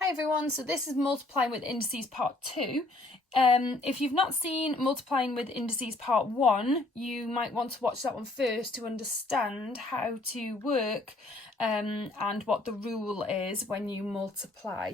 Hi everyone, so this is multiplying with indices part 2. If you've not seen multiplying with indices part 1, you might want to watch that one first to understand how to work and what the rule is when you multiply.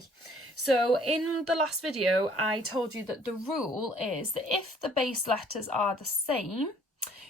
So in the last video I told you that the rule is that if the base letters are the same,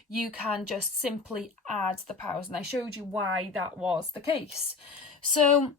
you can just simply add the powers, and I showed you why that was the case. So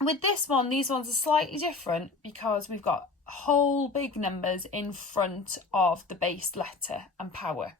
with this one, these ones are slightly different because we've got whole big numbers in front of the base letter and power.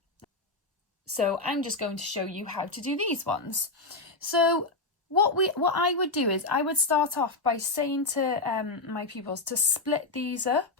So I'm just going to show you how to do these ones. So what I would do is I would start off by saying to my pupils to split these up.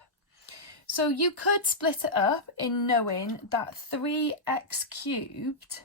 So you could split it up in knowing that 3x cubed,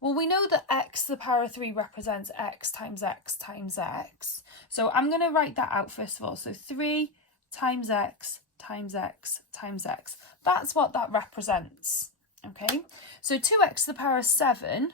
well, we know that x to the power of 3 represents x times x times x. So I'm going to write that out first of all. So 3 times x times x times x. That's what that represents. Okay, so 2x to the power of 7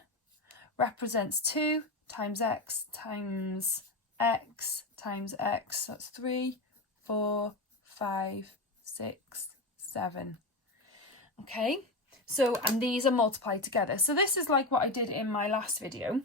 represents 2 times x times x times x. That's 3, 4, 5, 6, 7. Okay. So, and these are multiplied together. So this is like what I did in my last video.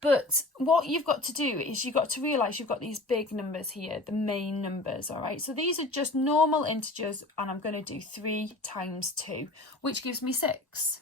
But what you've got to do is you've got to realise you've got these big numbers here, the main numbers, all right? So these are just normal integers, and I'm going to do 3 times 2, which gives me 6,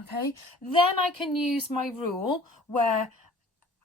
okay? Then I can use my rule where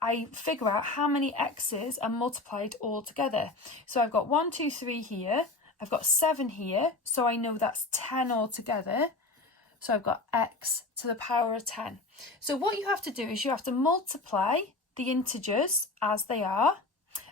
I figure out how many x's are multiplied all together. So I've got 1, 2, 3 here. I've got 7 here, so I know that's 10 altogether. So I've got x to the power of 10. So what you have to do is you have to multiply the integers as they are,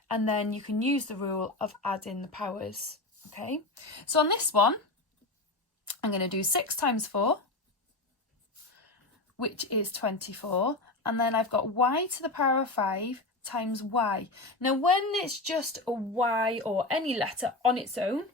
and then you can use the rule of adding the powers. Okay, so on this one, I'm going to do 6 times 4, which is 24, and then I've got y to the power of 5 times y. Now when it's just a y or any letter on its own,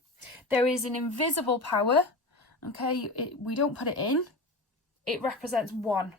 there is an invisible power, okay? We don't put it in. It represents 1,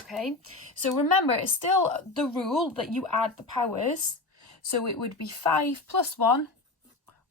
okay? So remember, it's still the rule that you add the powers. So it would be 5 plus 1,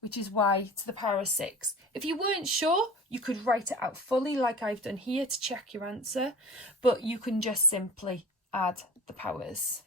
which is y to the power of 6. If you weren't sure, you could write it out fully like I've done here to check your answer, but you can just simply add the powers.